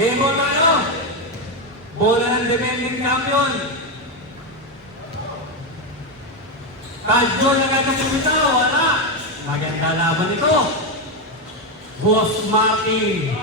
Game ball tayo. Bola ng defending champion. Kadyon na kagagawita, wala. Maganda laban ito. Boss Martin,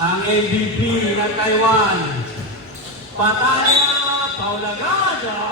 ang MVP ng Taiwan. Pataya, Paulagada.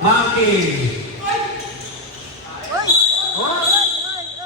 Martin. Oh,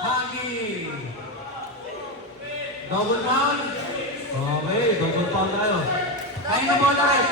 Hagi. Double foul. Okay, double foul tayo. Kain na bola rin.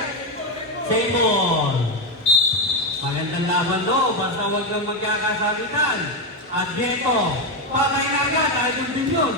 Same ball. Magandang laban do, basta huwag kang magkakasabitan. At dito, patay na agad, ayun din yun.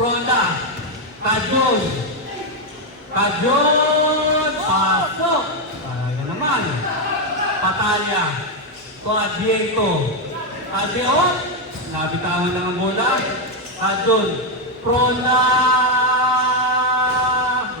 Pronda, Kadyon. Kadyon, pasok. Kaya naman. Patalya, Coadviento. Adyon, nabitawan lang ang bola. Kadyon, Pronda.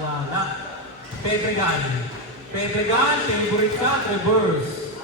Wala. Pedregal. Pedregal, favorite ka, reverse.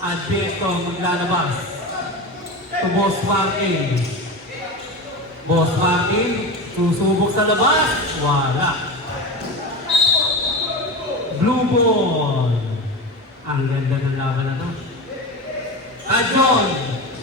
Adviento, maglalabas. To Boss Martin. Boss Martin, susubok sa labas. Wala. Blue ball. Ang ganda ng laban na to. Kadyon,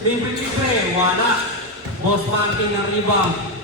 libre-libre. Wala. Boss Martin ang rebound.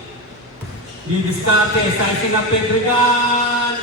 Didiskarte, sizing ng Pedregal.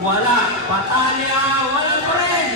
Wala. Patalya, wala pa rin.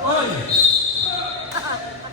Uy.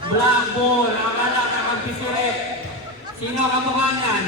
Black ball, akala kakagpisiret. Sino ang kamukha niyan?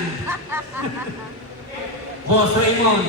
Boss Raymond.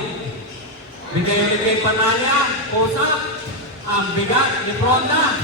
Bigay kay Patalya, post-up. Ang bigat ni Pronda.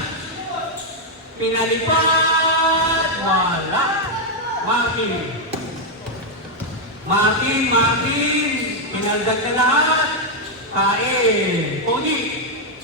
Pinalipad. Wala. Martin. Martin. Pinaldag na lahat. Kain. Pogi.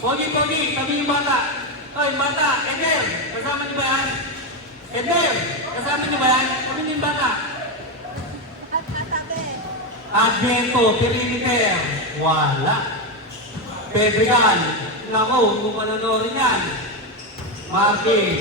Tabi yung bata. Oy, bata. Eder. Kasama niyo ba yan? Eder. Kasama niyo ba yan? Kami yung bata. Adviento. Perimeter. Wala. Pedregal. Nako, kung manonorin yan. Martin.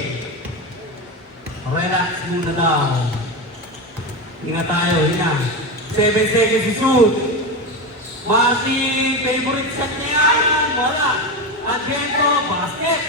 Relax muna daw. Hinga tayo, hinga. 7 seconds to shoot. Martin, favorite shot niya yan. Wala. Adviento, basket.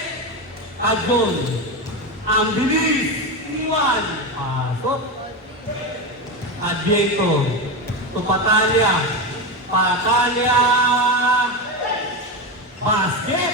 Kadyon. Ang bilis. Iniwan. Pasok. Adviento. To Patalya. Basket.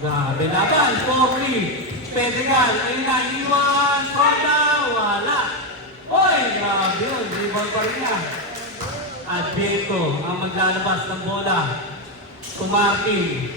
Grabe laban. 4-3. Pedregal. Ayun na. Iniwan. Pronda. Wala. Hoy, grabe yun. Rebound pa rin niya. Adviento ang maglalabas ng bola. To Martin.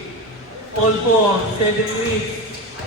All 4. 7 weeks.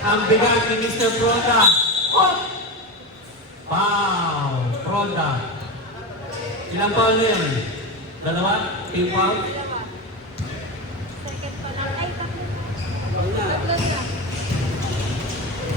Ang bigat ni Mr. Pronda. Oh! Foul. Pronda. Ilang foul na yun? Dalawa? Team foul?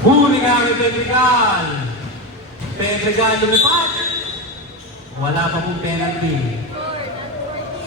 Huli nga kay Pedregal. Pedregal lumipad. Wala pa pong penalty.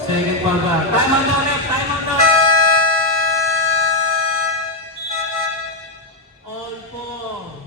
Second foul ba? Time out ulit! Time out ulit! All 4.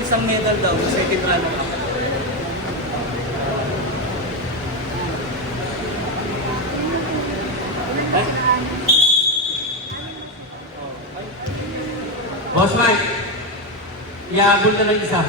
Isang medal daw, second runner up. Boss Mike, iabol na lang isa.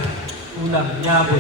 Ulang, iabol.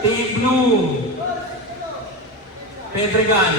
Team Blue. Pedregal.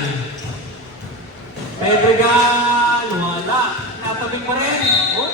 Wala. Natabing pa rin. Oh.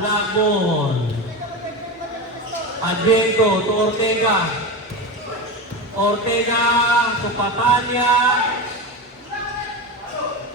Black ball. Adviento to Ortega. To Patalya.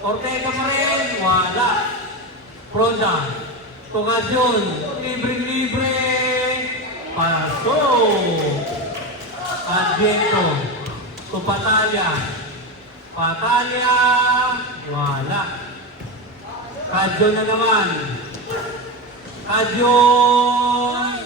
Ortega pa rin. Wala. Pronda. To Kadyon. Libre. Pasok. Adviento. To Patalya. Wala. Kadyon na naman. Kadyon.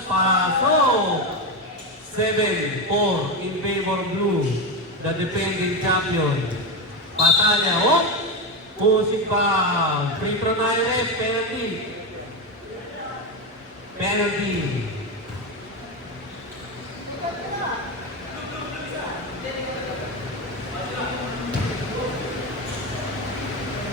7-4 in favor of blue, the defending champion. Batalya, oh! Pushing pa. Free throw na ref, penalty. Penalty.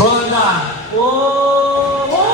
Ronda. Oh! Oh!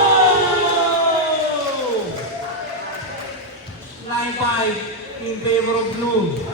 9-5 in favor of blue.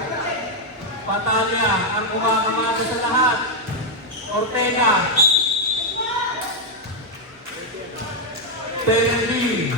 Batalya ang kumakamata sa lahat. Ortega. Penalty.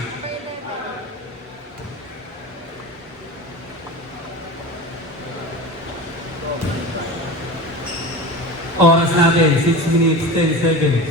Oras natin, 6 minutes, 10 seconds.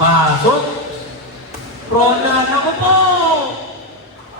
Pasok. Ronda, naku po!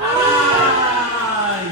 Aray!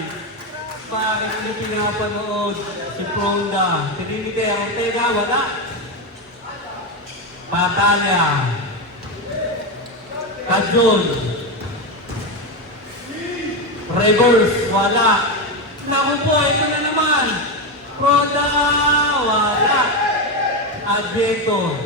Bakit hindi pinapanood si Ronda? Trinity, Ortega, wala. Batalya. Kajol. Reverse, wala. Naku po, ito na naman. Ronda, wala. Advento.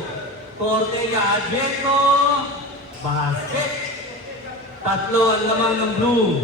Ortega, Advento. Basket. Tatlo ang lamang ng blue.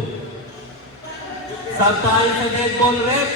Sub tayo sa dead ball rep.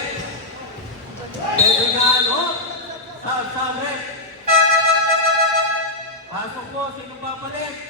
Pedregalo. Sub rep. Pasok po, sino papalit?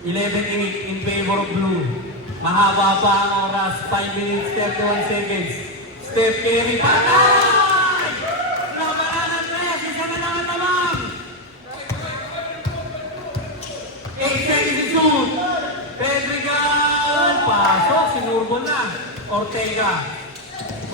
11-8 in favor of blue. Mahaba pa ang oras, 5 minutes, 31 seconds. Steph Curry, patay! Labanan ng 3, isa na lang ang tamang. 8 seconds to shoot. Pedregal, pasok, sinurbo na. Ortega.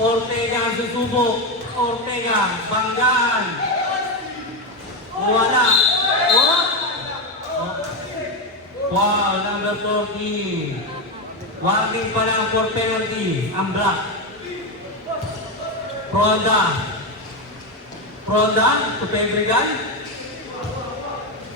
Ortega ang susubok. Ortega, banggaan. Wala. Oh? Wow, number 30. Warning pa lang for penalty. Ang black. Ronda. Ronda to Pedregal.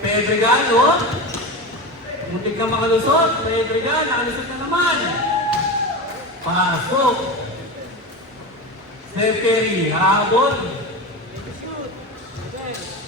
Pedregal, oh. Muntik ka makalusot. Pedregal, nakalusot na naman. Pasok. Steph Curry, habol.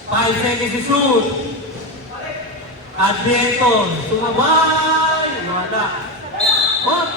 5 seconds to shoot. Advento, sumabay. Wala. Hot!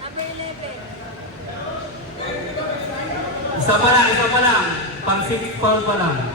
Number 11. Isa pa lang. Pang 6 foul pa lang.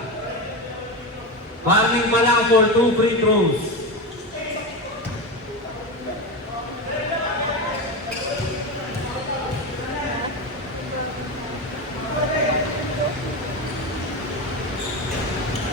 Warning pa lang for 2 free throws.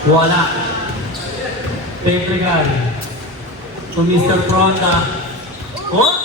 Wala. Pedregal. To Mr. Ronda. Oh!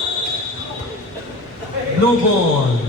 Blue ball.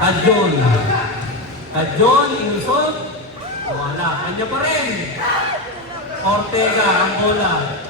Adjon. Adjon, inusot. Wala. Kanya pa rin. Ortega, ang bola.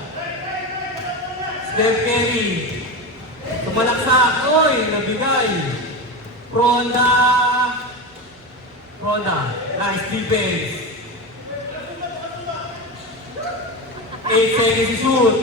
Steph Curry. Tumalaksak. Oy, nabigay. Ronda. Ronda. Nice defense. 8 seconds to shoot.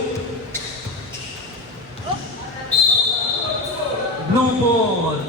Blue ball.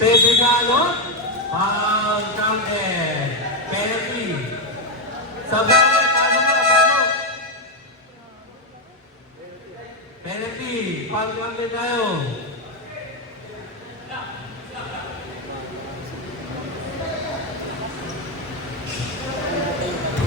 Pedregalo. Foul counted. Penalty. Sabay. Pasok. Penalty. Foul counted tayo.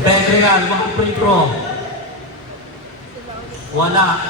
Pedregal, mga free throw. Wala.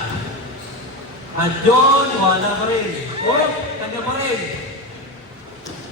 Adjon, wala pa rin. Oh, kanya pa rin.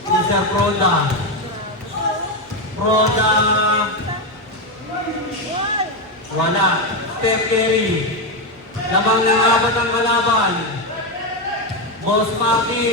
Isa Ronda. Ronda. Wala. Steph Curry. Labang nangabat ang kalaban. Boss Maki.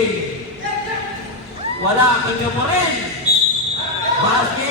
Wala, kanya pa rin. Basket.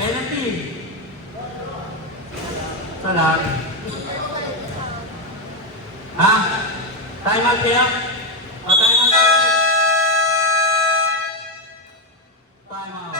Penalty. Sa na lang. Ha? Time out kaya? Time out kaya? Time out.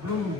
Blue.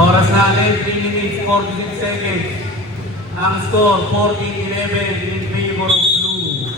Oras natin, 3 minutes, 46 seconds. Ang score, 14-11 in favor of blue.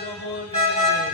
Double game.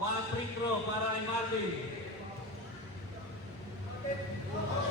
One free throw para kay Martin.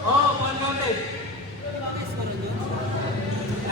Oh, one counted.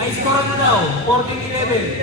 Ay, score na daw, 14-11.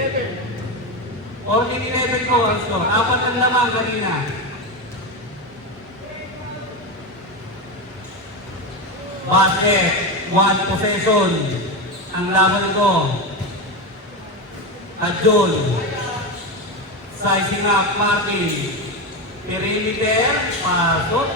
14-11 ko ang score. Apat ang lamang kanina. Basket, one possession. Ang laban ko. Adjol. Sizing up, Martin. Perimeter, pasok.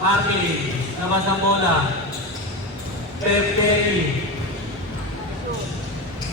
Martin, labas ang bola. Steph Curry.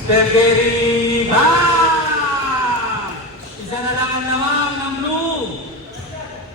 Steph Curry, bang! Isa na lang ang lamang ng blue.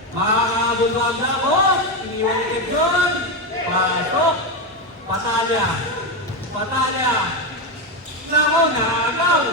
Makakabol ba ang labot? Iniwan ni Adjol. Pasok. Patalya. Patalya. Nako, nakagaw.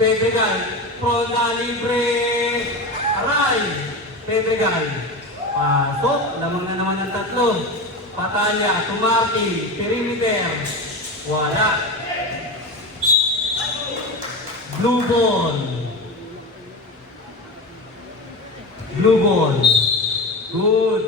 Pedregal. Fronda libre. Aray. Pedregal. Pasok. Lamang na naman ng tatlo. Patalya. Tumaki. Perimeter. Wala. Blue ball. Blue ball. Good.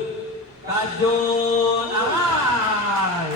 Kadyon. Aray.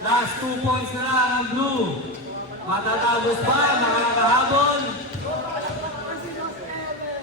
Last 2 points na lang ang blue. Matatapos ba? Nakakahabol.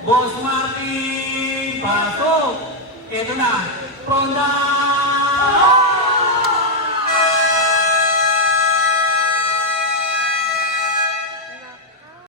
Boss Martin. Pasok. Ito na. Fronda.